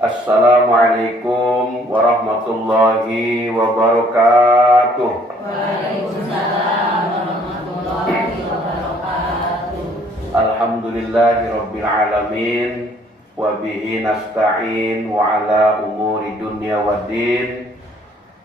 Assalamualaikum warahmatullahi wabarakatuh. Waalaikumsalam warahmatullahi wabarakatuh. Alhamdulillahirabbil alamin wa bihi nasta'in wa ala umuri dunya waddin.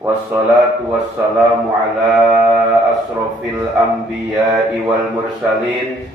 Wassalatu wassalamu ala asrofil anbiya'i wal mursalin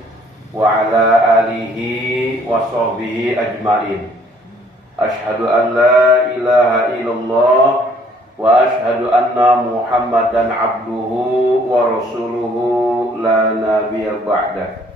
wa ala alihi wa sahbihi ajmain. Ashhadu an la ilaha illallah wa ashhadu anna Muhammadan abduhu wa rasuluhu la nabiyya ba'dah.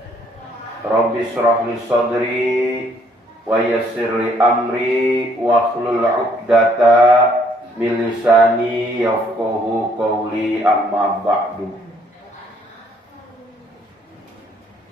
Rabbi shrah li sadri wa yassir li amri wa hlul 'uqdata min lisani yafqahu qawli, amma ba'du.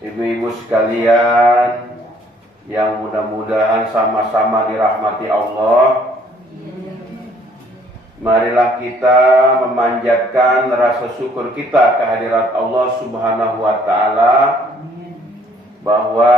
Ibu-ibu sekalian yang mudah-mudahan sama-sama dirahmati Allah, marilah kita memanjatkan rasa syukur kita kehadirat Allah Subhanahu wa Ta'ala, bahwa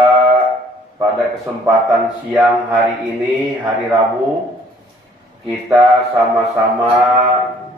pada kesempatan siang hari ini, hari Rabu, kita sama-sama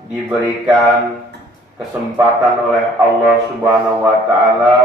diberikan kesempatan oleh Allah Subhanahu wa Ta'ala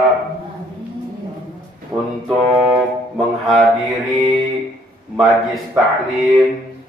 untuk menghadiri majlis taklim,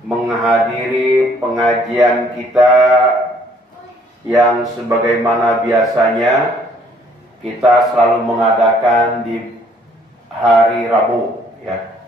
menghadiri pengajian kita yang sebagaimana biasanya kita selalu mengadakan di hari Rabu, ya.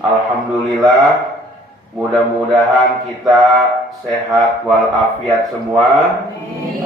Alhamdulillah, mudah-mudahan kita sehat walafiat semua.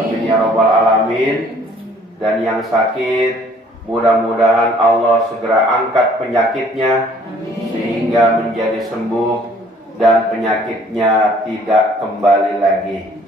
Amin ya rabbal alamin. Dan yang sakit, mudah-mudahan Allah segera angkat penyakitnya, sehingga menjadi sembuh dan penyakitnya tidak kembali lagi.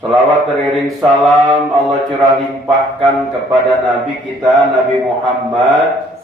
Salawat teriring salam Allah curah limpahkan kepada Nabi kita, Nabi Muhammad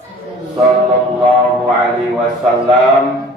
sallallahu alaihi wasallam.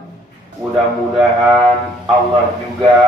Mudah-mudahan Allah juga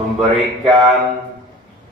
memberikan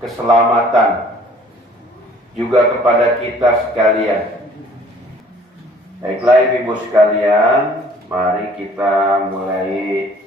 keselamatan juga kepada kita sekalian. Baiklah ibu sekalian, mari kita mulai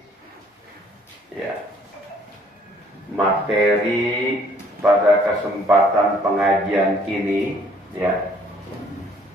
materi pada kesempatan pengajian ini, ya.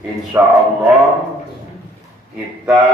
Insya Allah kita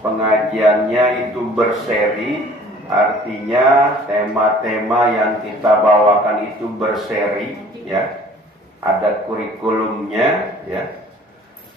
pengajiannya itu berseri, artinya tema-tema yang kita bawakan itu berseri, ya. Ada kurikulumnya, ya.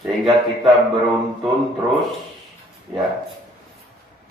Sehingga kita beruntun terus, ya,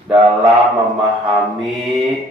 dalam memahami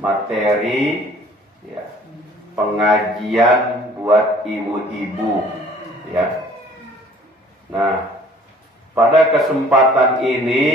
materi, ya, pengajian buat ibu-ibu, ya. Nah, pada kesempatan ini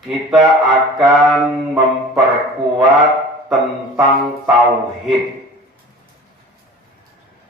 kita akan memperkuat tentang tauhid.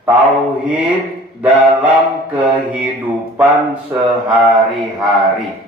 Tauhid dalam kehidupan sehari-hari.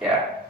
Ya.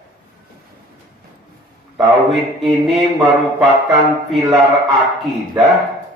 Tauhid ini merupakan pilar akidah,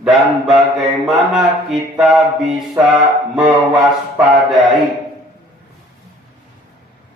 dan bagaimana kita bisa mewaspadai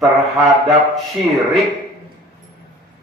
terhadap syirik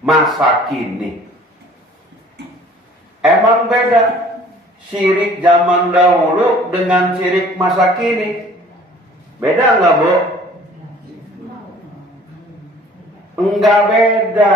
masa kini. Emang beda syirik zaman dahulu dengan syirik masa kini? Beda nggak, Bu? Enggak beda,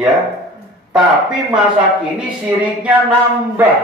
ya. Tapi masa kini syiriknya nambah.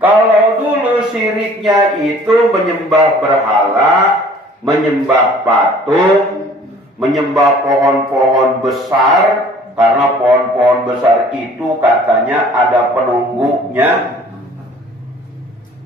Kalau dulu syiriknya itu menyembah berhala, menyembah patung, menyembah pohon-pohon besar, karena pohon-pohon besar itu katanya ada penunggunya,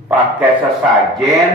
pakai sesajen,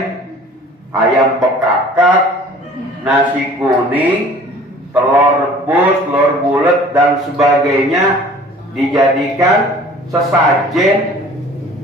ayam bekakak, nasi kuning, telur rebus, telur bulat, dan sebagainya dijadikan sesajen,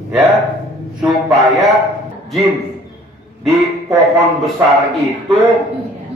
ya, supaya jin di pohon besar itu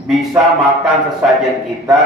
bisa makan sesajen kita.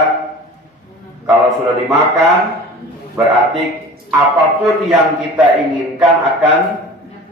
Kalau sudah dimakan, berarti apapun yang kita inginkan akan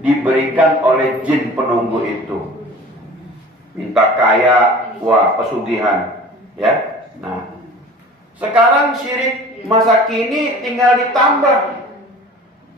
diberikan oleh jin penunggu itu. Minta kaya, wah pesugihan, ya. Nah, sekarang syirik masa kini tinggal ditambah.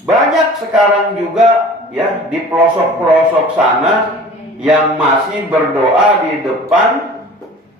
Banyak sekarang juga ya di pelosok-pelosok sana yang masih berdoa di depan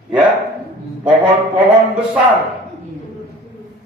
ya pohon-pohon besar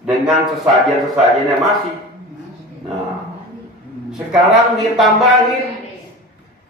dengan sesajen-sesajennya masih. Nah, sekarang ditambahin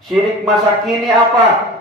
syirik masa kini apa?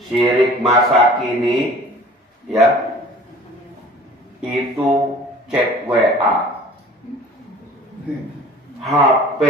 Syirik masa kini ya itu chat WA, HP.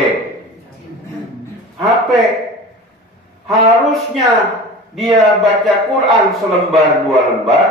Harusnya dia baca Quran selembar dua lembar,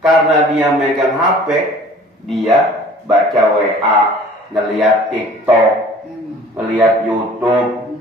karena dia megang HP, dia baca WA, ngeliat TikTok, ngeliat YouTube.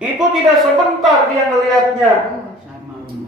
Itu tidak sebentar dia ngeliatnya,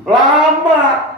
lama.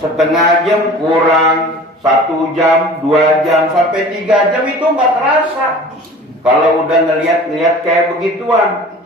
Setengah jam kurang, 1 jam, 2 jam, sampai 3 jam itu nggak terasa. Kalau udah ngeliat kayak begituan,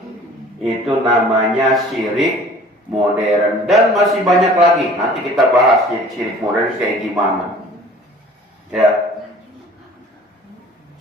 itu namanya syirik modern. Dan masih banyak lagi. Nanti kita bahas syirik modern kayak gimana. Ya,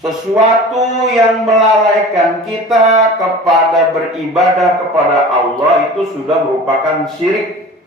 sesuatu yang melalaikan kita kepada beribadah kepada Allah itu sudah merupakan syirik.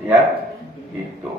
Ya, itu.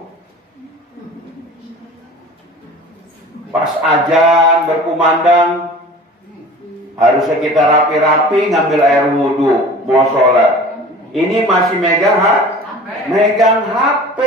Pas azan berkumandang, harusnya kita rapi-rapi ngambil air wudhu mau sholat. Ini masih megang HP.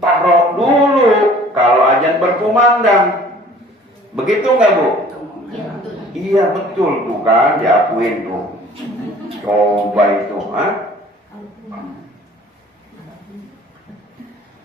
Taruh dulu kalau azan berkumandang. Begitu nggak, Bu? Iya betul tuh kan, diakuin tuh. Coba itu,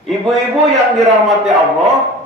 Ibu-ibu yang dirahmati Allah,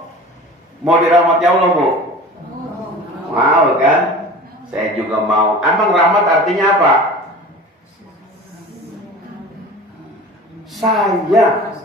mau dirahmati Allah, Bu? Mau kan? Saya juga mau. Emang rahmat artinya apa? Sayang.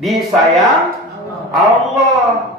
Disayang Allah.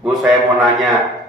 Bu, saya mau nanya,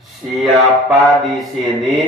siapa di sini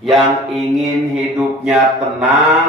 yang ingin hidupnya tenang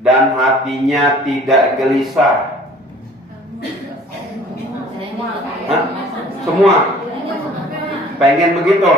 dan hatinya tidak gelisah? Hah? Semua? Pengen begitu?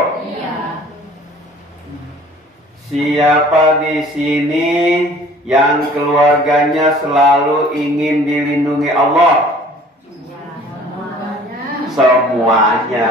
Siapa di sini yang keluarganya selalu ingin dilindungi Allah? Semuanya.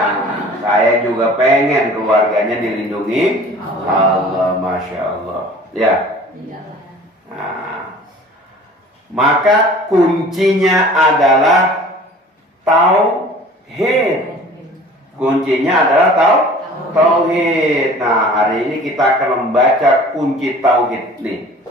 Saya juga pengen keluarganya dilindungi Allah, Masya Allah. Ya. Nah, maka kuncinya adalah tauhid. Kuncinya adalah tauhid. Nah, hari ini kita akan membaca kunci tauhid nih.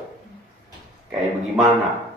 Kayak bagaimana?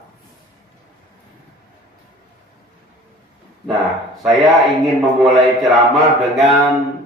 Nah, saya ingin memulai ceramah dengan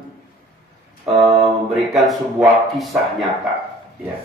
memberikan sebuah kisah nyata. Ya.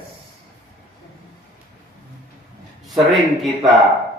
Sering kita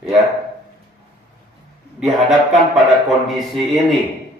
ya dihadapkan pada kondisi ini.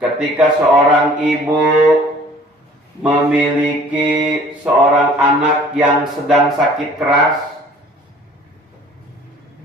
Ketika seorang ibu memiliki seorang anak yang sedang sakit keras,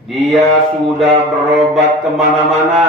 dia sudah berobat kemana-mana,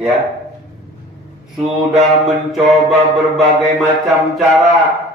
ya, sudah mencoba berbagai macam cara.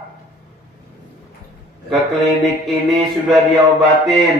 Ke klinik ini sudah diobatin,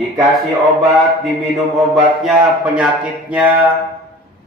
dikasih obat, diminum obatnya, penyakitnya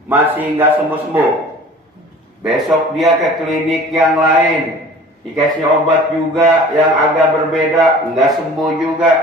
masih nggak sembuh-sembuh. Besok dia ke klinik yang lain, dikasih obat juga yang agak berbeda, nggak sembuh juga.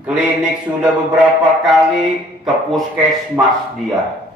Klinik sudah beberapa kali, ke puskesmas dia.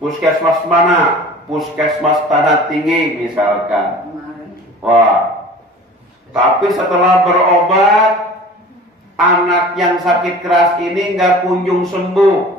Puskesmas mana? Puskesmas Tanah Tinggi misalkan. Wah, tapi setelah berobat, anak yang sakit keras ini nggak kunjung sembuh.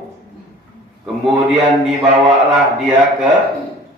Kemudian dibawalah dia ke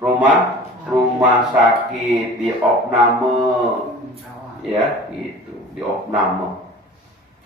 rumah sakit, di opname. ya itu diopname.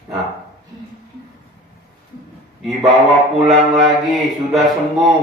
Nah, dibawa pulang lagi, sudah sembuh,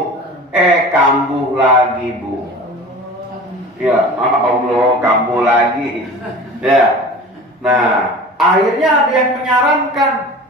kambuh lagi, Bu. Ya Allah, kambuh lagi. Ya. Nah, akhirnya ada yang menyarankan,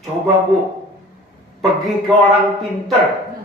coba Bu, pergi ke orang pinter.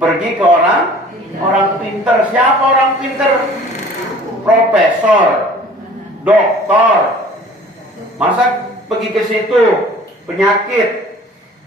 Pergi ke orang pinter. Siapa orang pinter? Profesor, doktor. Masa pergi ke situ penyakit?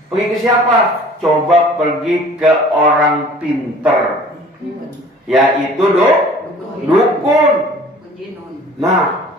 Pergi ke siapa? Coba pergi ke orang pinter, yaitu dukun. Nah,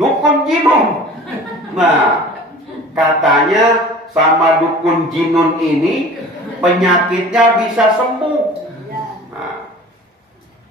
dukun jinun. Nah, katanya sama dukun jinun ini penyakitnya bisa sembuh.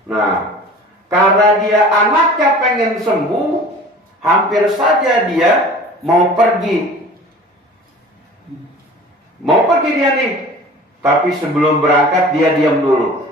Nah, karena dia anaknya pengen sembuh, hampir saja dia mau pergi. Mau pergi dia nih. Tapi sebelum berangkat dia diam dulu.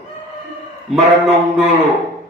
Merenung dulu.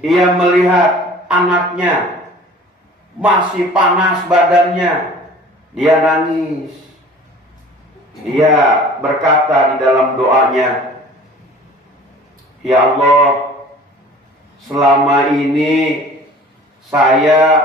Ia melihat anaknya masih panas badannya. Dia nangis. Dia berkata di dalam doanya, ya Allah, selama ini saya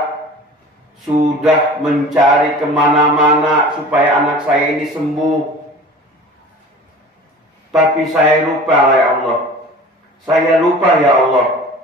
sudah mencari kemana-mana supaya anak saya ini sembuh. Tapi saya lupa ya Allah. Saya lupa ya Allah.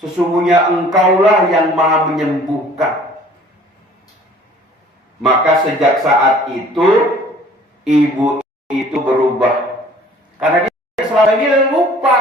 Sesungguhnya Engkaulah yang maha menyembuhkan. Maka sejak saat itu, ibu itu berubah. Karena dia selama ini lupa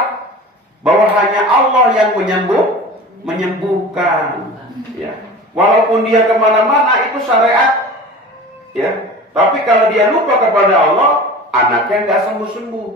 bahwa hanya Allah yang menyembuhkan. Ya. Walaupun dia kemana-mana itu syariat. Ya. Tapi kalau dia lupa kepada Allah, anaknya nggak sembuh-sembuh.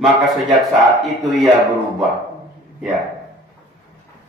Maka sejak saat itu ia berubah. Ya.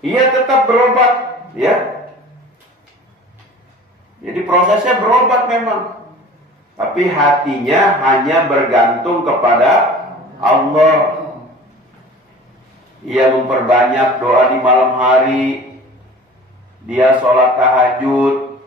Ia tetap berobat. Ya. Jadi prosesnya berobat memang. Tapi hatinya hanya bergantung kepada Allah. Ia memperbanyak doa di malam hari. Dia sholat tahajud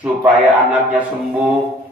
supaya anaknya sembuh.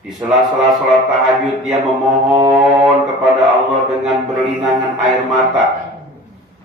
Di sela-sela sholat tahajud dia memohon kepada Allah dengan berlinangan air mata.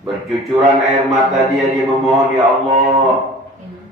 Bercucuran air mata dia memohon, ya Allah,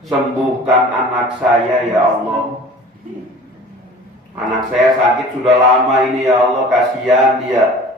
sembuhkan anak saya ya Allah. Anak saya sakit sudah lama ini ya Allah, kasihan dia.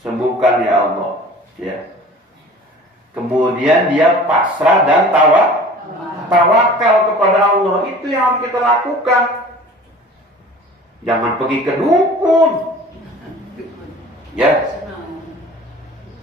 Sembuhkan ya Allah. Ya. Kemudian dia pasrah dan tawakal kepada Allah. Itu yang harus kita lakukan. Jangan pergi ke dukun. Ya.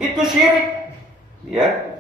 Itu syirik. Ya.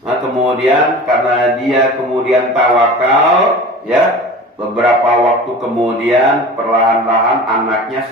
Nah, kemudian karena dia kemudian tawakal, ya, beberapa waktu kemudian perlahan-lahan anaknya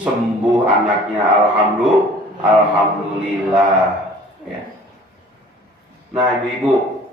sembuh anaknya, alhamdulillah. Ya. Nah, ibu-ibu,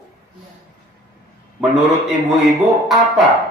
menurut ibu-ibu apa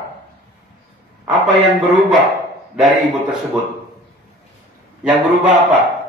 yang berubah dari ibu tersebut? Yang berubah apa?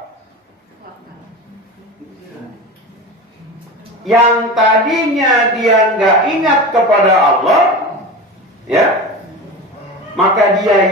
Yang tadinya dia nggak ingat kepada Allah, ya, maka dia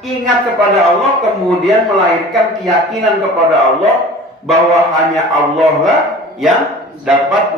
ingat kepada Allah, kemudian melahirkan keyakinan kepada Allah bahwa hanya Allah lah yang dapat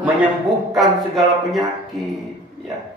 menyembuhkan segala penyakit. Ya.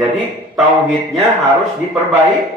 Jadi tauhidnya harus diperbaiki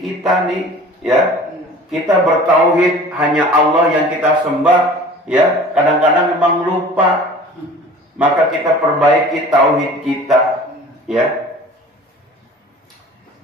kita nih, ya. Kita bertauhid hanya Allah yang kita sembah. Ya, kadang-kadang memang lupa. Maka kita perbaiki tauhid kita, ya.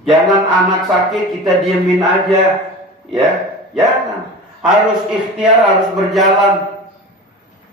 Jangan anak sakit kita diemin aja, ya. Jangan. Harus ikhtiar, harus berjalan.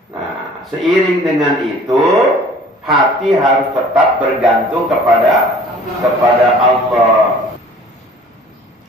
Nah, seiring dengan itu, hati harus tetap bergantung kepada Allah.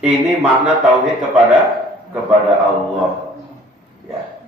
Ini makna tauhid kepada Allah. Ya.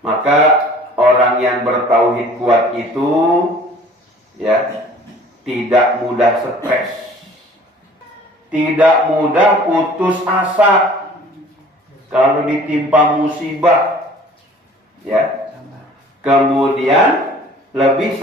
Maka orang yang bertauhid kuat itu, ya, tidak mudah stres, tidak mudah putus asa. Kalau ditimpa musibah, Ya. Kemudian lebih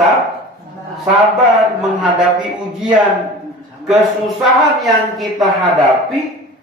sabar menghadapi ujian. Kesusahan yang kita hadapi,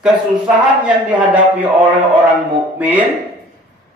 kesusahan yang dihadapi oleh orang mukmin,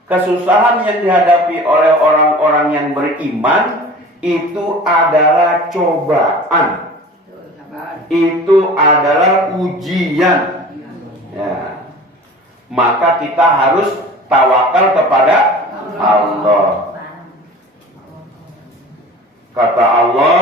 kesusahan yang dihadapi oleh orang-orang yang beriman, itu adalah cobaan. Itu adalah ujian. Ya. Maka kita harus tawakal kepada Allah. Kata Allah,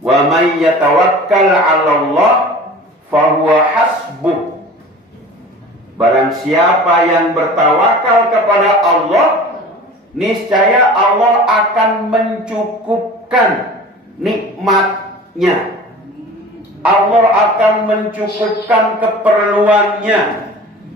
wa may yatawakkal 'ala Allah fahuwa hasbuh. Barang siapa yang bertawakal kepada Allah, niscaya Allah akan mencukupkan nikmatnya. Allah akan mencukupkan keperluannya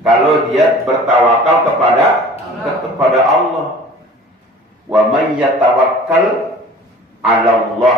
kalau dia bertawakal kepada Allah. Wa may yatawakkal 'ala Allah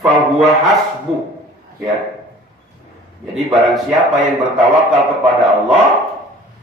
fahuwa hasbuh. Ya. Jadi barang siapa yang bertawakal kepada Allah,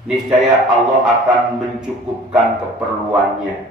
niscaya Allah akan mencukupkan keperluannya.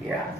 Ya.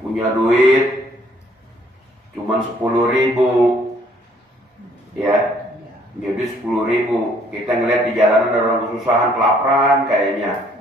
Punya duit cuman 10.000, ya, jadi 10.000. Kita ngeliat di jalanan ada orang kesusahan, kelaparan kayaknya.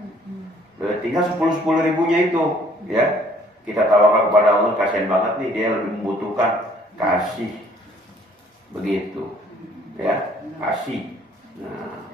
Tinggal 10 ribunya itu, ya. Kita tawakal kepada Allah, kasihan banget nih, dia lebih membutuhkan, kasih. Begitu, ya, kasih. Nah,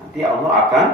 nanti Allah akan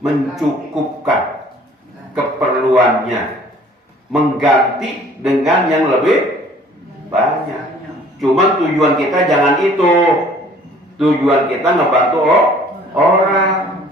mencukupkan keperluannya, mengganti dengan yang lebih banyak. Cuman tujuan kita jangan itu. Tujuan kita ngebantu orang.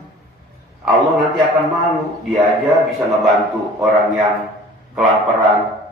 Allah nanti akan malu. Dia aja bisa ngebantu orang yang kelaparan,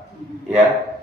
ya.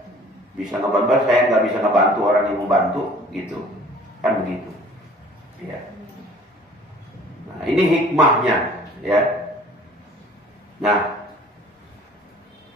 Bisa ngebantu, saya nggak bisa ngebantu orang yang membantu, gitu. Kan begitu. Ya. Nah, ini hikmahnya, ya. Nah,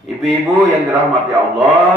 ibu-ibu yang dirahmati Allah,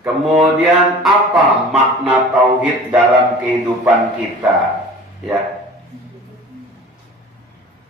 kemudian apa makna tauhid dalam kehidupan kita? Ya.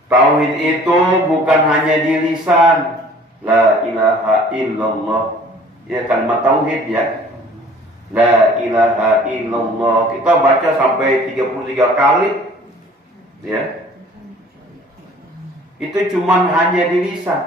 Tauhid itu bukan hanya di lisan, la ilaha illallah. Ya, kalimat tauhid, ya. La ilaha illallah. Kita baca sampai 33 kali. Ya. Itu cuman hanya di lisan.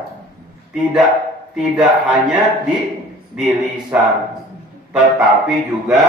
Tidak hanya di lisan, tetapi juga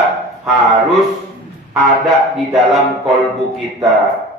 harus ada di dalam kolbu kita,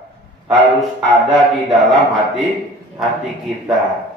harus ada di dalam hati kita,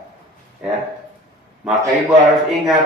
ya. Maka ibu harus ingat,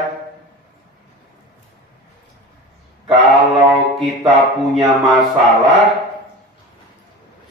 kalau kita punya masalah,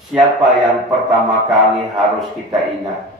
siapa yang pertama kali harus kita ingat?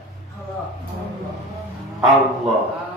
Allah.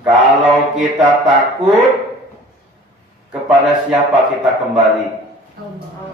Kalau kita takut, kepada siapa kita kembali?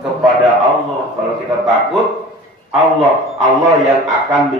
Kepada Allah. Kalau kita takut, Allah yang akan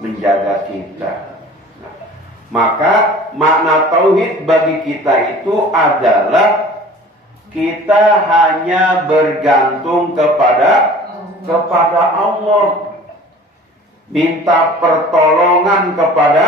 menjaga kita. Nah, maka makna tauhid bagi kita itu adalah kita hanya bergantung kepada Allah. Minta pertolongan kepada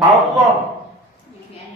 Allah.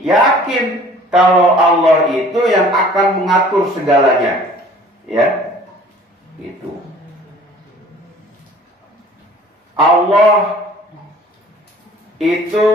Yakin kalau Allah itu yang akan mengatur segalanya. Ya. Itu. Allah itu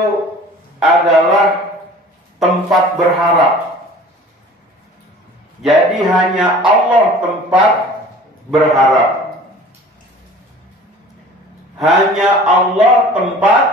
adalah tempat berharap. Jadi hanya Allah tempat berharap. Hanya Allah tempat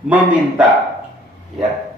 meminta. Ya.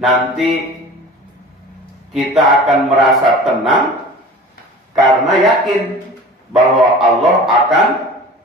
Nanti kita akan merasa tenang karena yakin bahwa Allah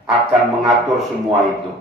akan mengatur semua itu.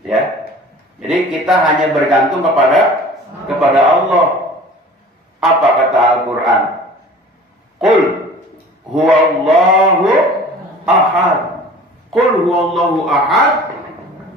Ya. Jadi kita hanya bergantung kepada Allah. Apa kata Al-Quran? Qul huwallahu ahad. Qul huwallahu ahad,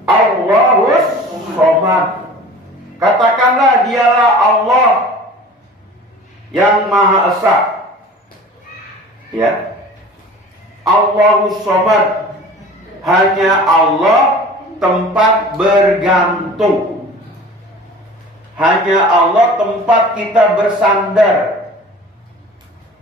Allahus somad. Katakanlah dialah Allah yang Maha Esa. Ya. Allahus Somad. Hanya Allah tempat bergantung. Hanya Allah tempat kita bersandar.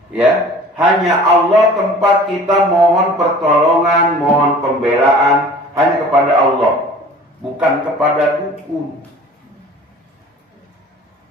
Ya, hanya Allah tempat kita mohon pertolongan, mohon pembelaan, hanya kepada Allah, bukan kepada dukun.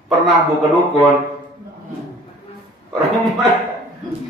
Pernah bu ke dukun?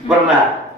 Pernah?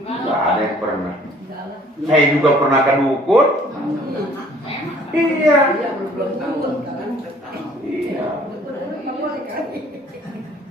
Nggak ada yang pernah. Saya juga pernah ke dukun. Iya. Iya.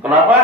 Kenapa?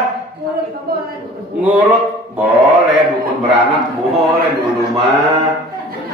Ngurut boleh, dukun beranak boleh dulu mah.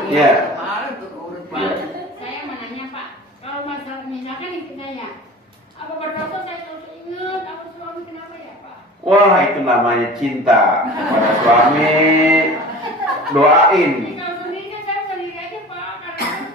Ya. Saya mau nanya Pak, kalau masalah misalkan itu saya, apa berdosa saya terus ingat aku suami kenapa ya Pak? Wah, itu namanya cinta pada suami. Doain. Kalau sendiri saya sendiri aja Pak, karena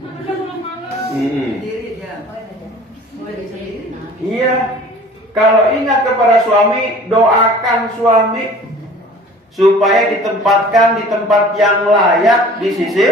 maksudnya malam-malam. Iya. Kalau ingat kepada suami, doakan suami supaya ditempatkan di tempat yang layak di sisi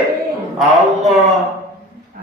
Allah.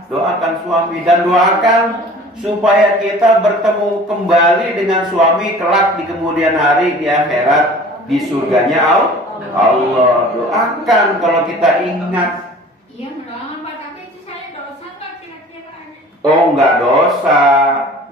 Doakan suami dan doakan supaya kita bertemu kembali dengan suami kelak di kemudian hari di akhirat di surganya Allah. Doakan kalau kita ingat. Iya mendoakan Pak, tapi itu saya dosa nggak kira-kira? Oh, nggak dosa,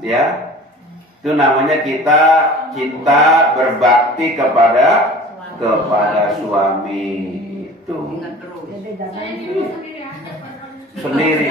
ya. Itu namanya kita cinta berbakti kepada suami itu. Saya di rumah sendiri aja Pak. Sendiri.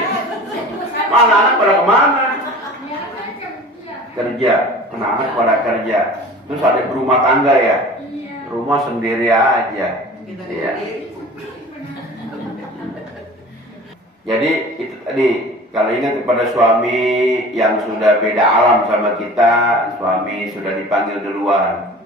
Mana anak pada kemana? Ya saya kerja. Kerja. Anak pada kerja. Terus ada berumah tangga ya. Iya. Rumah sendiri aja. Iya. Jadi itu tadi. Kalau ingat kepada suami yang sudah beda alam sama kita, suami sudah dipanggil duluan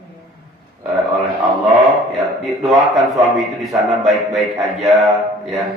oleh Allah, ya doakan suami itu di sana baik-baik aja, ya.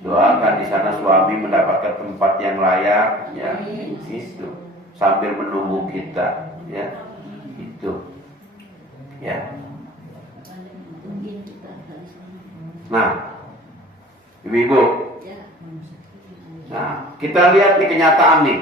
Doakan di sana suami mendapatkan tempat yang layak, ya. Itu sambil menunggu kita, ya. Itu, ya. Nah, ibu-ibu. Nah, kita lihat di kenyataan nih.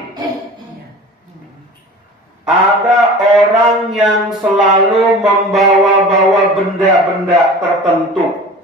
Ada orang yang selalu membawa-bawa benda-benda tertentu.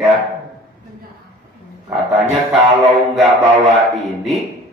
Ya. Katanya kalau nggak bawa ini,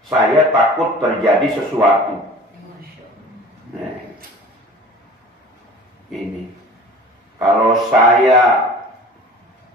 saya takut terjadi sesuatu. Nah, ini. Kalau saya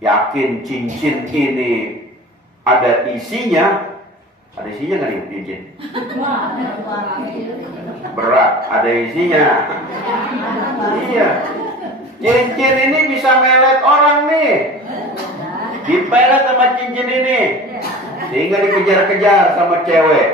yakin cincin ini ada isinya nggak nih cincin? Berat, ada isinya. Iya. Cincin ini bisa melet orang nih. Dipelet sama cincin ini, sehingga dikejar-kejar sama cewek.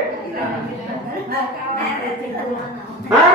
Hah?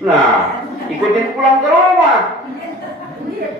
Nah, ikutin pulang ke rumah.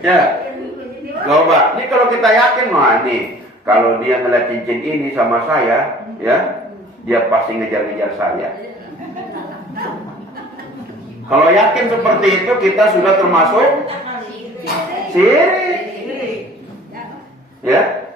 Ya. Coba, ini kalau kita yakin, wah ini kalau dia ngeliat cincin ini sama saya, ya, dia pasti ngejar-ngejar saya. Kalau yakin seperti itu, kita sudah termasuk sirik. Ya.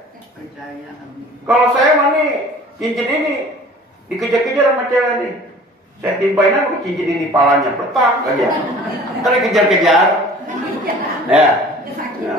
Kalau saya mah nih, cincin ini dikejar-kejar sama cewek nih. Saya timpain aja cincin ini palanya, petak aja. Ntar dikejar-kejar. Ya. Ya.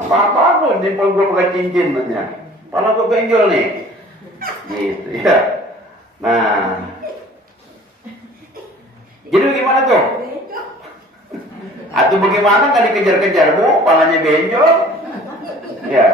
Apa-apa pun timpal gue pakai cincin namanya. Pala gue benjol nih. Gitu ya. Nah. Jadi bagaimana tuh? Atau bagaimana nggak dikejar-kejar bu? Palanya benjol? Ya.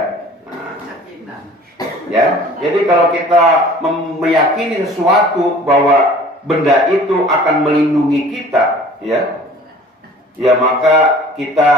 Nah. Ya. Jadi kalau kita meyakini sesuatu bahwa benda itu akan melindungi kita, ya. Ya maka kita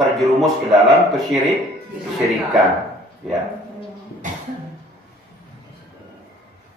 terjerumus ke dalam kesyirikan, ya.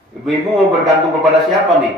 Ibu-ibu mau bergantung kepada siapa nih?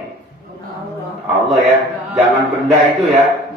Allah ya. Jangan benda itu ya.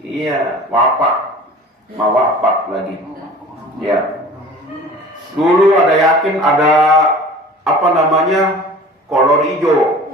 Iya, wafat. Mau wafat lagi. Ya. Dulu ada yakin ada apa namanya? Kolor hijau.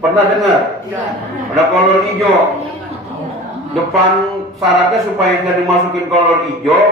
Pernah dengar? Ada kolor hijau. Depan syaratnya supaya nggak dimasukin kolor hijau,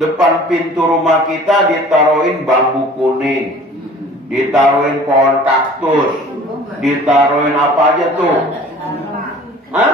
depan pintu rumah kita ditaruhin bambu kuning, ditaruhin pohon kaktus, ditaruhin apa aja tuh? Hah?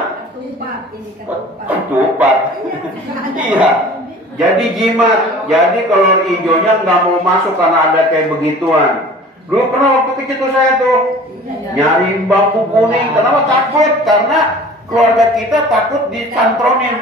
Ketupat. Iya. Jadi jimat. Jadi kolor hijaunya nggak mau masuk karena ada kayak begituan. Dulu pernah waktu kecil tuh saya tuh nyari bambu kuning. Kenapa takut? Karena keluarga kita takut dicantronin,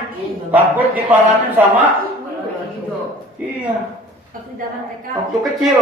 takut dipalanin sama. Iya. Waktu kecil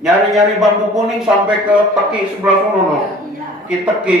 nyari-nyari bambu kuning sampai ke teki sebelah sono, Teki.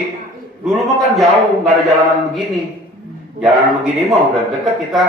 Dulu mah kan jauh, nggak ada jalanan begini. Jalanan begini mah udah deket kita.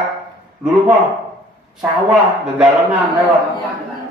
Dulu mah sawah, gegalengan lewat.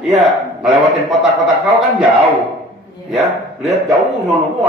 Iya, ngelewatin kotak-kotak sawah kan jauh. Ya, lihat jauh sono tuh.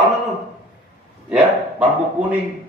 Ya, bambu kuning.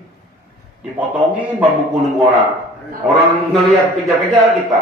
Dipotongin bambu kuning orang. Orang ngelihat kejar-kejar kita.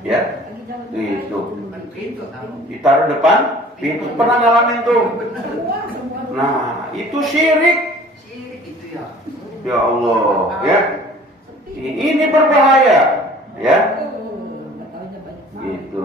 Ya, itu. Ditaruh depan pintu. Pernah ngalamin tuh. Nah, itu syirik. Ya Allah, ya. Ini berbahaya, ya. Gitu.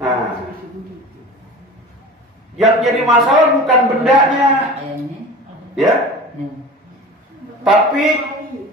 Nah, yang jadi masalah bukan bendanya, ya. Tapi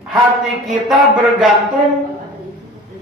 hati kita bergantung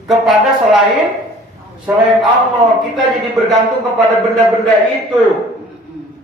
kepada selain Allah. Kita jadi bergantung kepada benda-benda itu,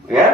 ya.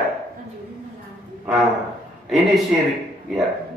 Nah, ini syirik, ya.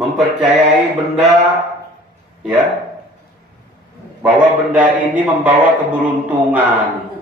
Mempercayai benda, ya, bahwa benda ini membawa keberuntungan,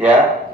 ya.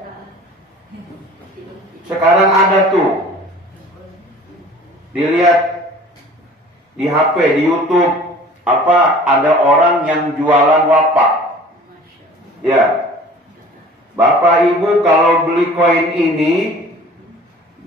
Sekarang ada tuh, dilihat di HP, di YouTube, ada orang yang jualan wapak, ya. Bapak Ibu kalau beli koin ini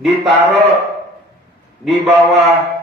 ditaruh di bawah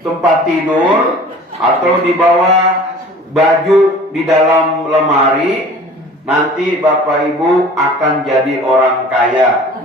tempat tidur atau di bawah baju di dalam lemari, nanti Bapak Ibu akan jadi orang kaya,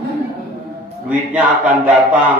duitnya akan datang,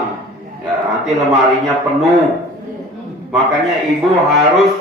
ya, nanti lemarinya penuh. Makanya ibu harus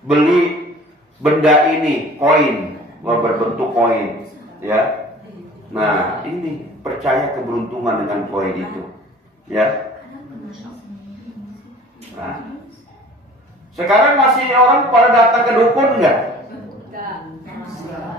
beli benda ini, koin, berbentuk koin, ya. Nah, ini percaya keberuntungan dengan koin itu, ya. Nah, sekarang masih orang pada datang ke dukun nggak?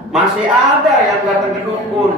Masih ada yang datang ke dukun.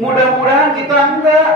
Mudah-mudahan kita enggak.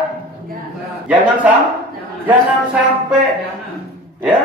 Jangan sampai, ya.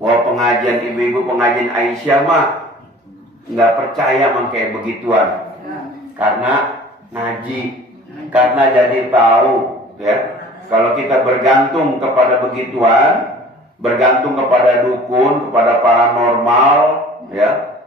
Wah, pengajian ibu-ibu, pengajian Aisyah mah nggak percaya sama kayak begituan. Karena ngaji, karena jadi tahu, ya. Kalau kita bergantung kepada begituan, bergantung kepada dukun, kepada paranormal, ya,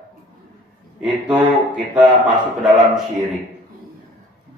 itu kita masuk ke dalam syirik.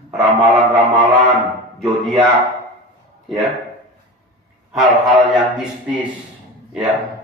Ramalan-ramalan, zodiak, ya, hal-hal yang mistis, ya,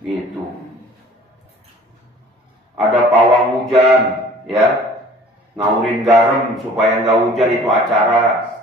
gitu. Ada pawang hujan, ya, ngaurin garam supaya nggak hujan, itu acara.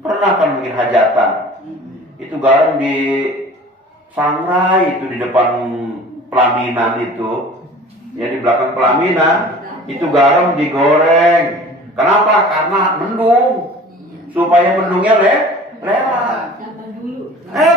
Pernah kan bikin hajatan, itu garam di sangrai itu di depan pelaminan itu, ya, di belakang pelaminan itu garam digoreng. Kenapa? Karena mendung, supaya mendungnya lewat.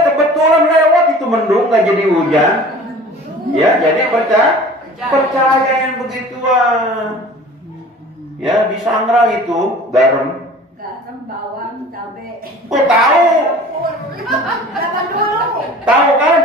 Kebetulan lewat itu mendung, nggak jadi hujan, ya. Jadi percaya yang begituan, ya, di sangrai itu garam. Bawang, cabe. Oh, tahu. Zaman dulu. Tahu kan?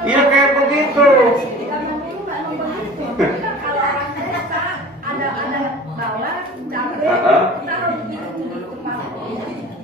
Iya, kayak begitu. Zaman dulu nggak begitu. Kalau orang desa ada bawang, cabe, taruh di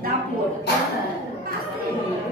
dapur.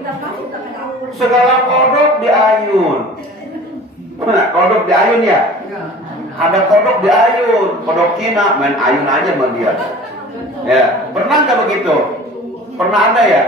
Udah masuk ke dapur. Segala kodok diayun. Nah, kodok diayun ya? Ada kodok diayun, kodok Cina, main ayun aja sama dia. Ya, pernah nggak begitu? Pernah ada ya?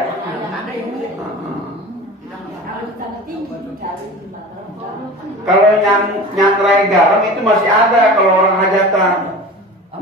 Kalau yang nyangrai garam itu masih ada kalau orang hajatan.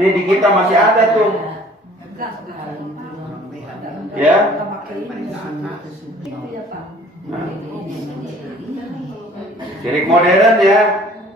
Nih di kita masih ada tuh. Ya. Itu ya Pak. Syirik modern ya,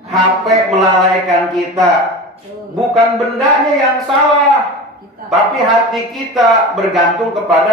HP melalaikan kita. Bukan bendanya yang salah, tapi hati kita bergantung kepada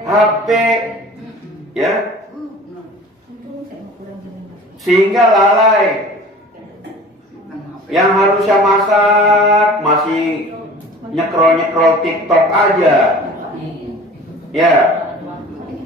HP. Ya. Sehingga lalai. Yang harusnya masak masih nyekrol TikTok aja. Ya.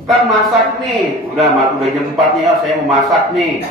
Kan masak nih, udah jam 4 nih, oh, saya mau masak nih.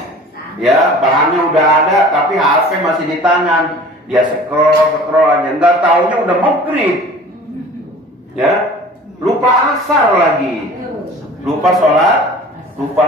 Ya, bahannya udah ada, tapi HP masih di tangan. Dia scroll aja, nggak taunya udah maghrib. Ya, lupa asar lagi, lupa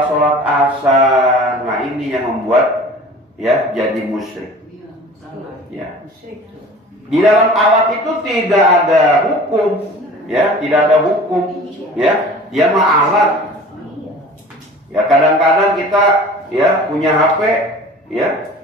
sholat asar. Nah ini yang membuat ya jadi musyrik. Ya, di dalam alat itu tidak ada hukum, ya, tidak ada hukum, ya. Dia mah alat. Ya kadang-kadang kita ya punya HP, ya,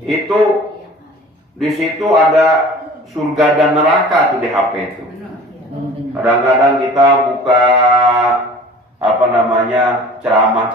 itu di situ ada surga dan neraka tuh di HP itu. Kadang-kadang kita buka apa namanya ceramah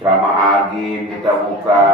Agim, kita buka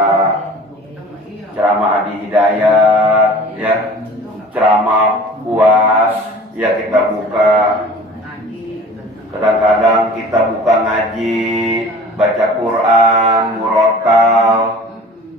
ceramah Adi Hidayat, ya, ceramah UAS, ya kita buka. Kadang-kadang kita buka ngaji, baca Quran, murotal,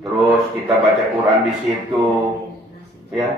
terus kita baca Quran di situ, ya.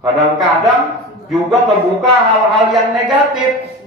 Kadang-kadang juga membuka hal-hal yang negatif,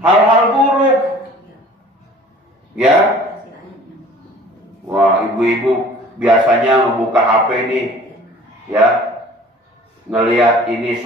hal-hal buruk, ya. Wah, ibu-ibu biasanya membuka HP nih, ya, ngelihat ini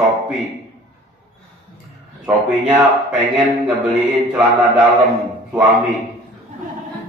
Shopee-nya pengen ngebeliin celana dalam suami,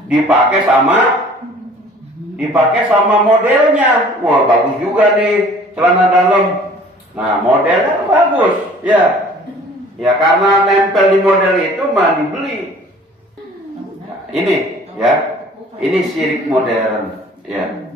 dipakai sama modelnya. Wah, bagus juga nih celana dalam. Nah, modelnya bagus, ya. Ya karena nempel di model itu mah dibeli. Nah, ini, ya, ini syirik modern, ya.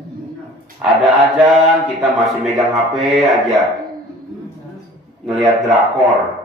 Ada azan, kita masih megang HP aja, ngelihat drakor.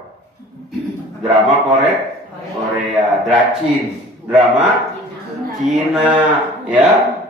Drama Korea, drama Cina, ya.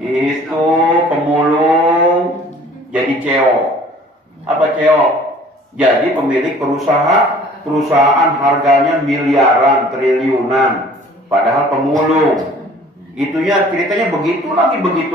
Itu pemulung jadi CEO. Apa CEO? Jadi pemilik perusahaan harganya miliaran, triliunan, padahal pemulung. Itunya ceritanya begitu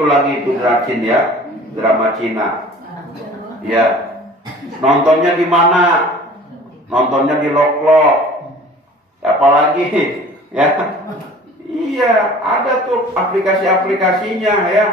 lagi itu drama Cina. Ya. Nontonnya di mana? Nontonnya di Lok-Lok. Apalagi ya. Iya, ada tuh aplikasi-aplikasinya, ya.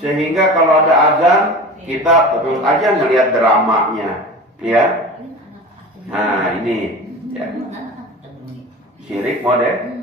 Sehingga kalau ada azan, kita terus aja ngelihat dramanya, ya. Nah, ini ya. Syirik modern.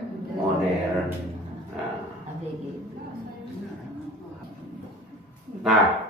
Nah,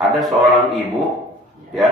ada seorang ibu, ya,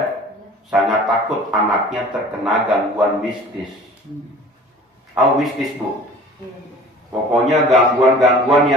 sangat takut anaknya terkena gangguan mistis. Mistis, Bu? Pokoknya gangguan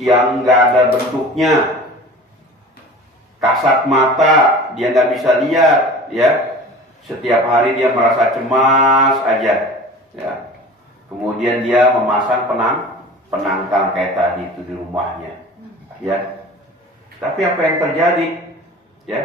yang nggak ada bentuknya, kasat mata, dia nggak bisa lihat, ya. Setiap hari dia merasa cemas aja, ya. Kemudian dia memasang penangkal kayak tadi itu di rumahnya, ya. Tapi apa yang terjadi, ya?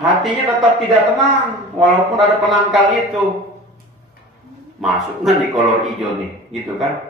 Hatinya tetap tidak tenang, walaupun ada penangkal itu. Masuknya di kolor hijau nih, gitu kan?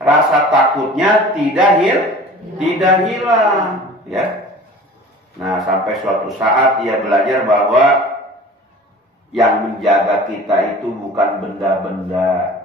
Rasa takutnya tidak hilang, ya. Nah, sampai suatu saat dia belajar bahwa yang menjaga kita itu bukan benda-benda,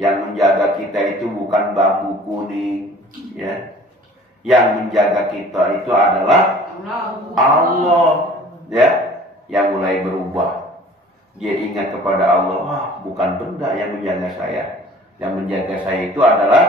yang menjaga kita itu bukan bambu kuning, ya. Yang menjaga kita itu adalah Allah, ya. Yang mulai berubah. Dia ingat kepada Allah, bukan benda yang menjaga saya. Yang menjaga saya itu adalah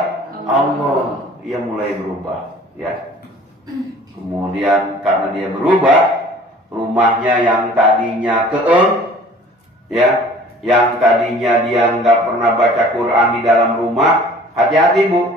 Allah. Yang mulai berubah, ya. Kemudian karena dia berubah, rumahnya yang tadinya ya, yang tadinya dia nggak pernah baca Quran di dalam rumah, hati-hati, Bu,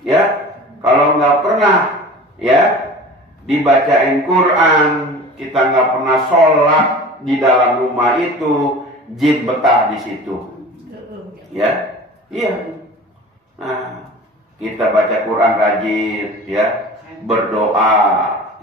ya. Kalau nggak pernah, ya, dibacain Quran, kita nggak pernah sholat di dalam rumah itu, jin betah di situ. Ya, iya. Nah, kita baca Quran rajin, ya, berdoa,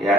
ya,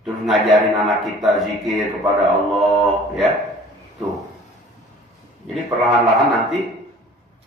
terus ngajarin anak kita zikir kepada Allah, ya, tuh. Jadi perlahan-lahan nanti,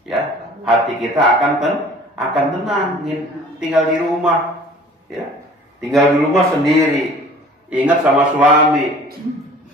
ya, hati kita akan tenang, tinggal di rumah, ya, tinggal di rumah sendiri, ingat sama suami,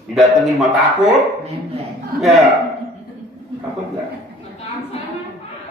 didatengin mah takut, ya, takut nggak?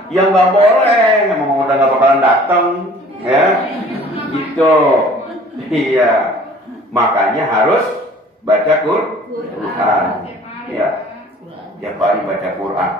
Ya nggak boleh, memang udah nggak bakalan datang, ya, gitu, iya, makanya harus baca Quran, ya, tiap hari baca Quran,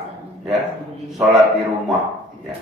ya, sholat di rumah, ya,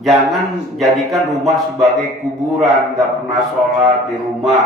jangan jadikan rumah sebagai kuburan, nggak pernah sholat di rumah,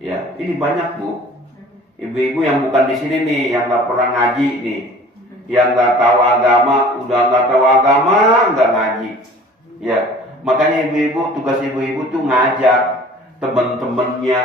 ya, ini banyak bu, ibu-ibu yang bukan di sini nih, yang nggak pernah ngaji nih. Yang nggak tahu agama, udah nggak tahu agama, nggak ngaji, ya. Makanya ibu-ibu, tugas ibu-ibu tuh ngajak teman-temannya,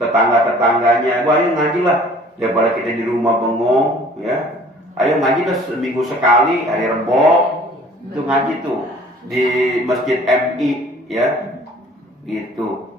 tetangga-tetangganya, ayo ngaji lah, daripada kita di rumah bengong, ya. Ayo ngaji lah seminggu sekali, hari Rebo, itu ngaji tuh di Masjid MI, ya, gitu.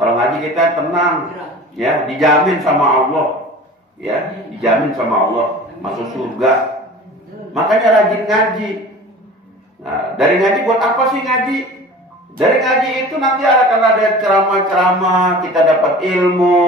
Kalau ngaji kita tenang, ya, dijamin sama Allah, ya, dijamin sama Allah. Masuk surga. Makanya rajin ngaji. Nah, dari ngaji buat apa sih ngaji? Dari ngaji itu nanti akan ada ceramah-ceramah, kita dapat ilmu.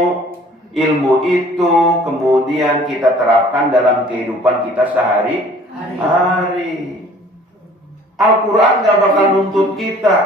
Ilmu itu kemudian kita terapkan dalam kehidupan kita sehari-hari. Al-Quran gak bakal nuntut kita.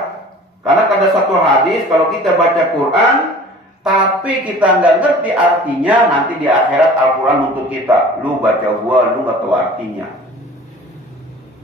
Karena ada satu hadis, kalau kita baca Quran tapi kita nggak ngerti artinya, nanti di akhirat Al-Quran untuk kita, lu baca gua, lu nggak tahu artinya.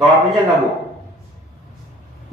Tahu artinya nggak bu?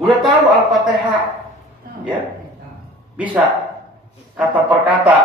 Udah tahu Al-Fatihah, ya? Bisa kata per kata,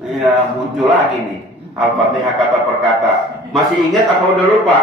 ya muncul lagi nih Al-Fatihah kata per kata. Masih ingat apa udah lupa?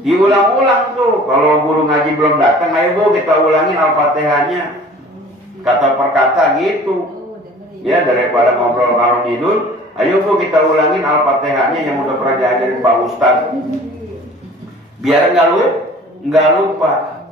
Diulang-ulang tuh. Kalau guru ngaji belum datang, ayo bu kita ulangin Al-Fatihahnya. Kata per kata gitu, ya, daripada ngobrol ngalor ngidul, ayo bu kita ulangin Al-Fatihahnya yang udah pernah diajarin Pak Ustadz, biar nggak lupa,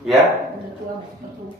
ya.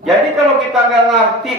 Jadi kalau kita nggak ngerti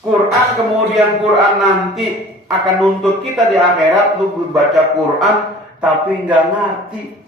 Quran, kemudian Quran nanti akan nuntut kita di akhirat, lu baca Quran tapi nggak ngerti,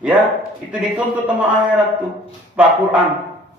ya, itu dituntut sama akhirat tuh, Pak Quran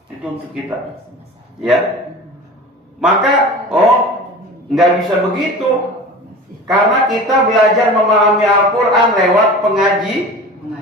dituntut kita, ya. Maka, nggak bisa begitu. Karena kita belajar memahami Al-Quran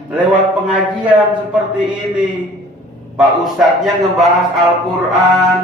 lewat pengajian seperti ini. Pak Ustadznya ngebahas Al-Quran,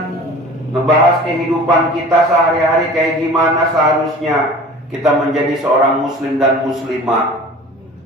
ngebahas kehidupan kita sehari-hari kayak gimana seharusnya kita menjadi seorang muslim dan muslimah.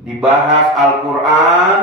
Dibahas Al-Quran,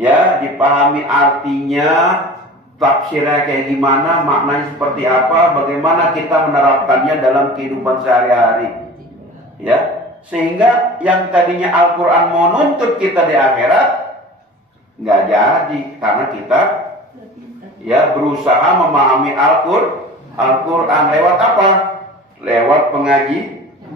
ya, dipahami artinya, tafsirnya kayak gimana, maknanya seperti apa, bagaimana kita menerapkannya dalam kehidupan sehari-hari, ya, sehingga yang tadinya Al-Quran mau nuntut kita di akhirat nggak jadi, karena kita, ya, berusaha memahami Al-Quran lewat apa? Lewat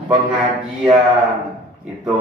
pengajian itu,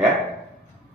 ya.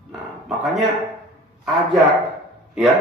Nah, makanya ajak, ya,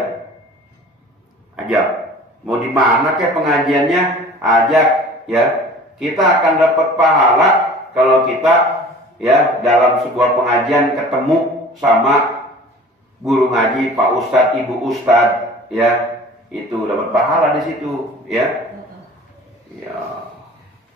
ajak. Mau di mana kayak pengajiannya, ajak, ya. Kita akan dapat pahala kalau kita, ya, dalam sebuah pengajian ketemu sama guru ngaji, Pak Ustadz, Ibu Ustadz, ya, itu dapat pahala di situ, ya. Ya,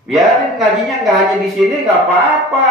biarin ngajinya nggak hanya di sini, nggak apa-apa.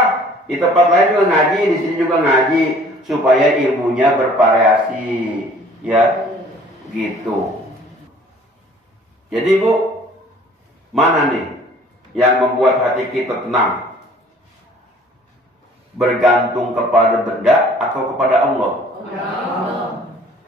Di tempat lain juga ngaji, di sini juga ngaji, supaya ilmunya bervariasi, ya, gitu. Jadi bu, mana nih yang membuat hati kita tenang? Bergantung kepada benda atau kepada Allah?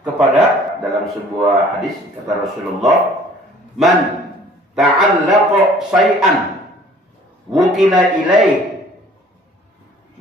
Kepada, dalam sebuah hadis kata Rasulullah, man ta'allaqa syai'an wukila ilaih.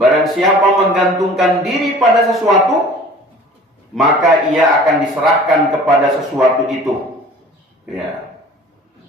Barang siapa menggantungkan diri pada sesuatu, maka ia akan diserahkan kepada sesuatu itu. Ya.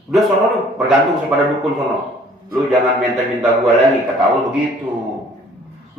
Udah sono lu, bergantung kepada dukun sono. Lu jangan minta-minta gua lagi, kata Allah begitu.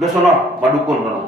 Udah sono, sama dukun sono.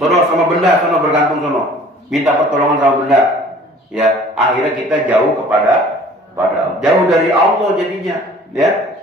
Sono sama benda, sono bergantung sono. Minta pertolongan sama benda. Ya, akhirnya kita jauh jauh dari Allah jadinya, ya.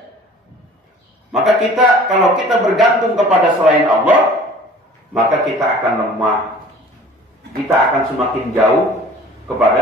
Maka kalau kita bergantung kepada selain Allah, maka kita akan lemah. Kita akan semakin jauh kepada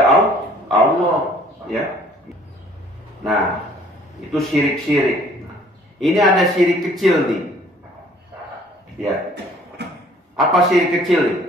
Allah, ya. Nah, itu syirik-syirik. Ini ada syirik kecil nih. Ya. Apa syirik kecil nih?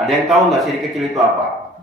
Ada yang tahu nggak syirik kecil itu apa?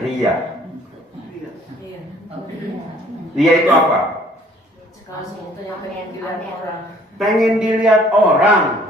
Ria. Ria itu apa? Pengen dilihat orang.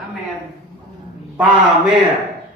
Pamer.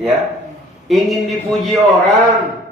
Ya. Ingin dipuji orang.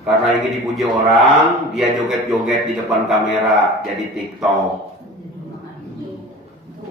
Karena ingin dipuji orang, dia joget-joget di depan kamera jadi TikTok.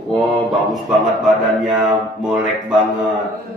Wow, bagus banget badannya, molek banget.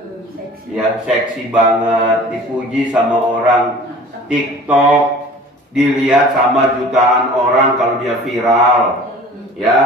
Ya, seksi banget, dipuji sama orang. TikTok dilihat sama jutaan orang kalau dia viral. Ya,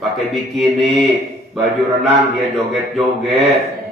pakai bikini, baju renang dia joget-joget.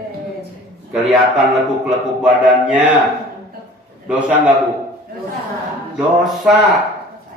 Kelihatan lekuk-lekuk badannya. Dosa nggak, Bu? Dosa.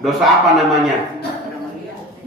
Dosa apa namanya?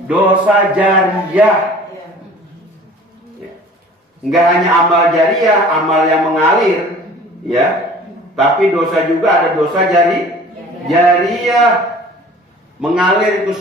Dosa jariah. Enggak hanya amal jariah, amal yang mengalir, ya. Tapi dosa juga ada dosa jariah. Mengalir itu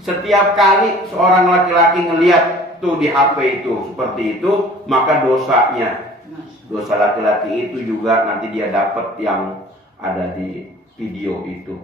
setiap kali seorang laki-laki ngelihat tuh di HP itu seperti itu, maka dosanya, dosa laki-laki itu juga nanti dia dapat yang ada di video itu.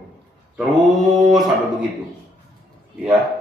Terus sampai begitu. Ya.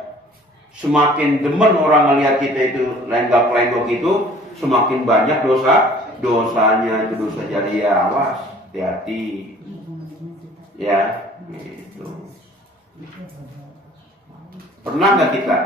Semakin demen orang ngelihat kita itu lenggak-lenggok itu, semakin banyak dosanya, itu dosa jariah. Awas, hati-hati. Ya, gitu. Pernah nggak kita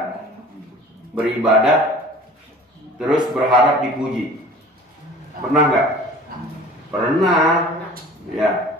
beribadah terus berharap dipuji? Pernah nggak? Pernah. Ya.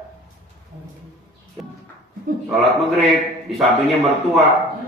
Sholat maghrib, di sampingnya mertua.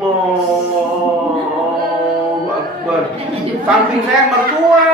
Allahu Akbar. Samping saya mertua.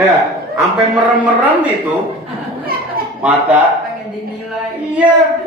Ya, sampai merem-merem itu mata. Iya.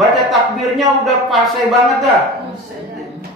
Baca takbirnya udah pasai banget dah.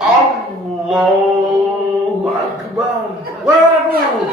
Allahu Akbar. Waduh.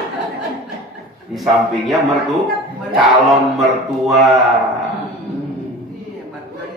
Di sampingnya calon mertua.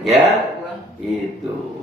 Ya, itu.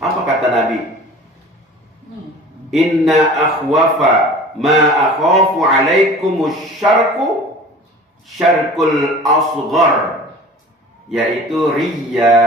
Apa kata Nabi? Inna akhwafa ma akhafu alaikumus syarkul asghar, yaitu riya.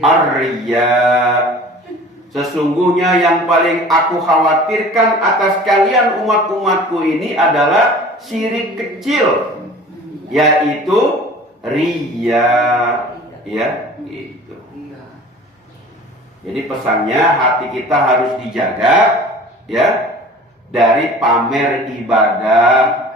Ar-riya. Sesungguhnya yang paling aku khawatirkan atas kalian umat-umatku ini adalah syirik kecil, yaitu riya. Ya, gitu. Jadi pesannya hati kita harus dijaga, ya, dari pamer ibadah.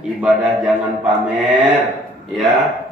Ibadah jangan pamer, ya,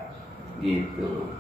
gitu.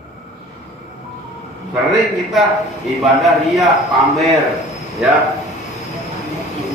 Sering kita ibadah ria, pamer, ya,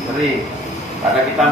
sering. Karena kita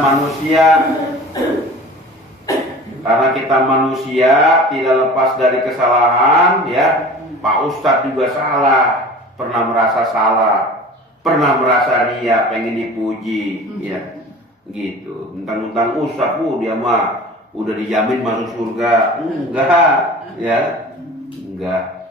manusia tidak lepas dari kesalahan, ya. Pak Ustadz juga salah, pernah merasa salah, pernah merasa ria, pengen dipuji, ya, gitu. Mentang-mentang Ustadz, dia mah udah dijamin masuk surga. Enggak, ya, enggak,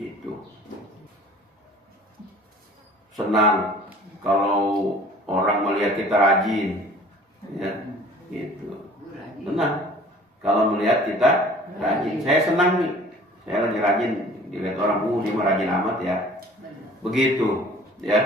gitu. Senang kalau orang melihat kita rajin, ya, gitu. Senang kalau melihat kita rajin. Saya senang nih, saya lagi rajin, dilihat orang, dia mah rajin amat ya. Begitu, ya.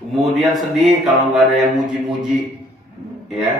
Kemudian sedih kalau nggak ada yang muji-muji, ya,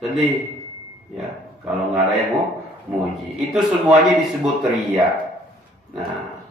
sedih, ya, kalau nggak ada yang mau muji. Itu semuanya disebut riya. Nah,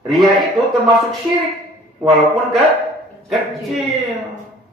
riya itu termasuk syirik, walaupun kecil.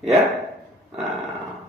Ya. Nah,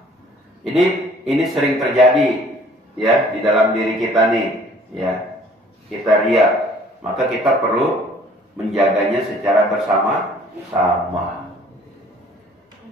ini sering terjadi ya di dalam diri kita nih, ya. Kita ria, maka kita perlu menjaganya secara bersama-sama.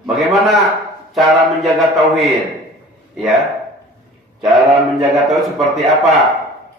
Bagaimana cara menjaga tauhid? Ya. Cara menjaga tauhid seperti apa?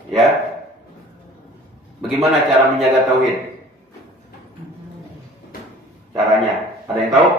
Ya. Bagaimana cara menjaga tauhid? Caranya, ada yang tahu?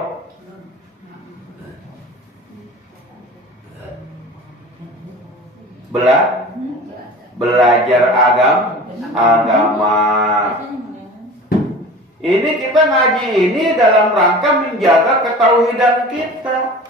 Belajar agama. Ini kita ngaji ini dalam rangka menjaga ketauhidan kita.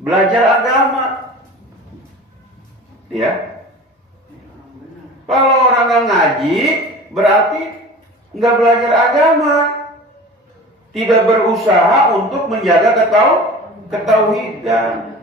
Belajar agama. Ya. Kalau orang nggak ngaji, berarti nggak belajar agama. Tidak berusaha untuk menjaga ketauhidan.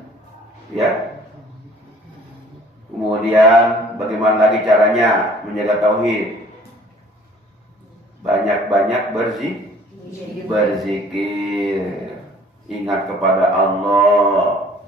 Ya. Kemudian bagaimana lagi caranya menjaga tauhid? Banyak-banyak berzikir. Ingat kepada Allah.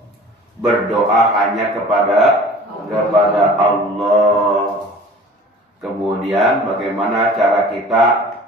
Berdoa hanya kepada Allah. Kemudian bagaimana cara kita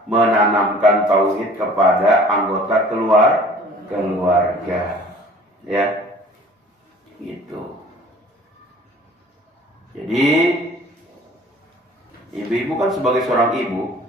menanamkan tauhid kepada anggota keluarga. Ya. Gitu. Jadi ibu-ibu kan sebagai seorang ibu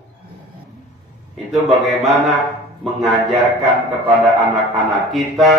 itu bagaimana mengajarkan kepada anak-anak kita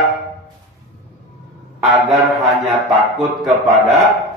agar hanya takut kepada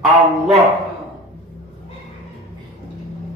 Allah.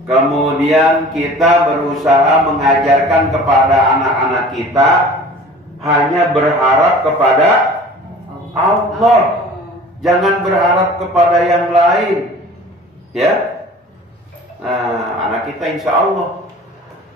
Kemudian kita berusaha mengajarkan kepada anak-anak kita hanya berharap kepada Allah. Jangan berharap kepada yang lain. Ya. Nah, anak kita insya Allah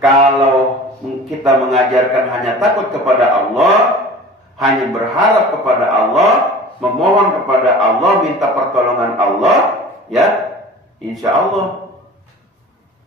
kalau kita mengajarkan hanya takut kepada Allah, hanya berharap kepada Allah, memohon kepada Allah, minta pertolongan Allah, ya, insya Allah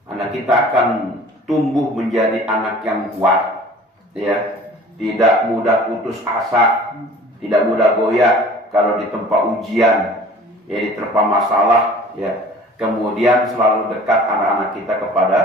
anak kita akan tumbuh menjadi anak yang kuat, ya, tidak mudah putus asa, tidak mudah goyah kalau ditempa ujian, ya, diterpa masalah, ya. Kemudian selalu dekat anak-anak kita kepada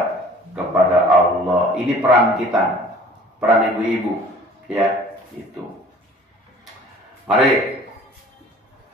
Allah. Ini peran kita, peran ibu-ibu, ya, itu. Mari,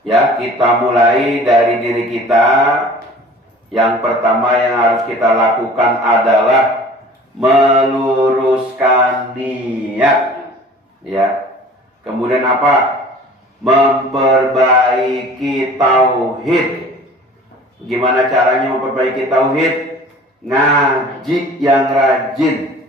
ya, kita mulai dari diri kita. Yang pertama yang harus kita lakukan adalah meluruskan niat, ya. Kemudian apa? Memperbaiki tauhid. Gimana caranya memperbaiki tauhid? Ngaji yang rajin,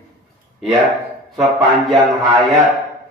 ya, sepanjang hayat.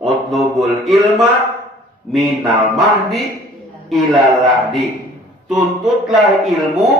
Utlubul ilma minal mahdi ilal lahdi. Tuntutlah ilmu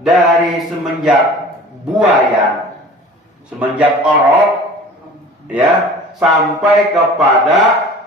dari semenjak buayan, semenjak orok, ya, sampai kepada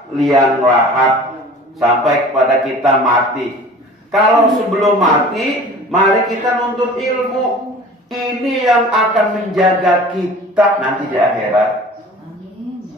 liang lahat, sampai kepada kita mati. Kalau sebelum mati, mari kita nuntut ilmu. Ini yang akan menjaga kita nanti di akhirat.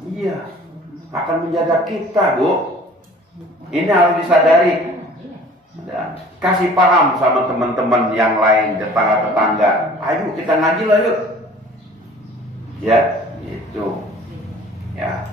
Iya, akan menjaga kita, Bu. Ini harus disadari. Dan kasih paham sama teman-teman yang lain, tetangga-tetangga. Ayo kita ngaji lah yuk. Ya, itu. Ya.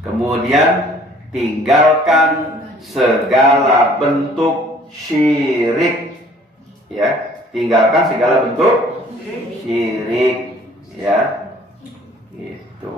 Kemudian tinggalkan segala bentuk syirik, ya, tinggalkan segala bentuk syirik, ya, gitu.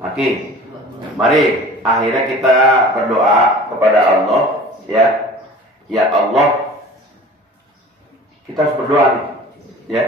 Oke, mari akhirnya kita berdoa kepada Allah, ya, ya Allah, kita harus berdoa nih, ya,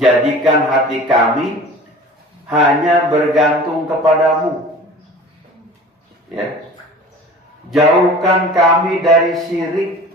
jadikan hati kami hanya bergantung kepadamu, ya. Jauhkan kami dari syirik.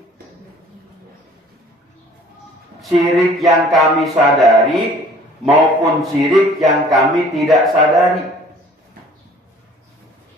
Syirik yang kami sadari maupun syirik yang kami tidak sadari.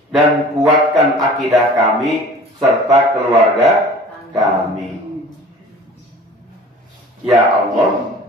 Dan kuatkan akidah kami serta keluarga kami. Ya Allah,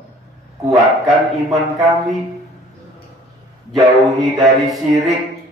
kuatkan iman kami. Jauhi dari syirik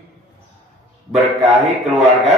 berkahi keluarga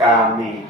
kami.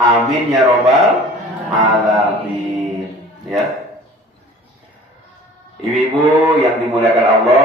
Amin ya robbal alamin. Ya, ibu-ibu yang dimuliakan Allah,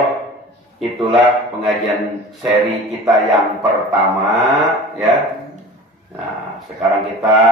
itulah pengajian seri kita yang pertama, ya. Nah, sekarang kita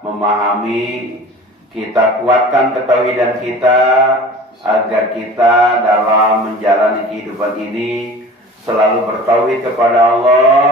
memahami, kita kuatkan ketauhidan kita agar kita dalam menjalani kehidupan ini selalu bertauhid kepada Allah,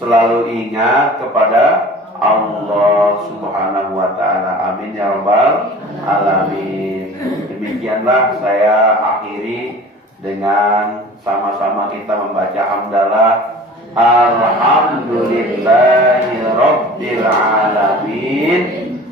selalu ingat kepada Allah Subhanahu wa ta'ala. Amin ya rabbal alamin. Demikianlah saya akhiri dengan sama-sama kita membaca hamdalah. Alhamdulillahi rabbil alamin.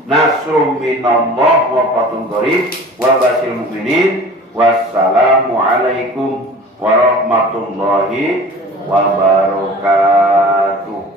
Nasrum minallah wa fathun qarib wa basyiril mu'minin. Wassalamu alaikum warahmatullahi wabarakatuh.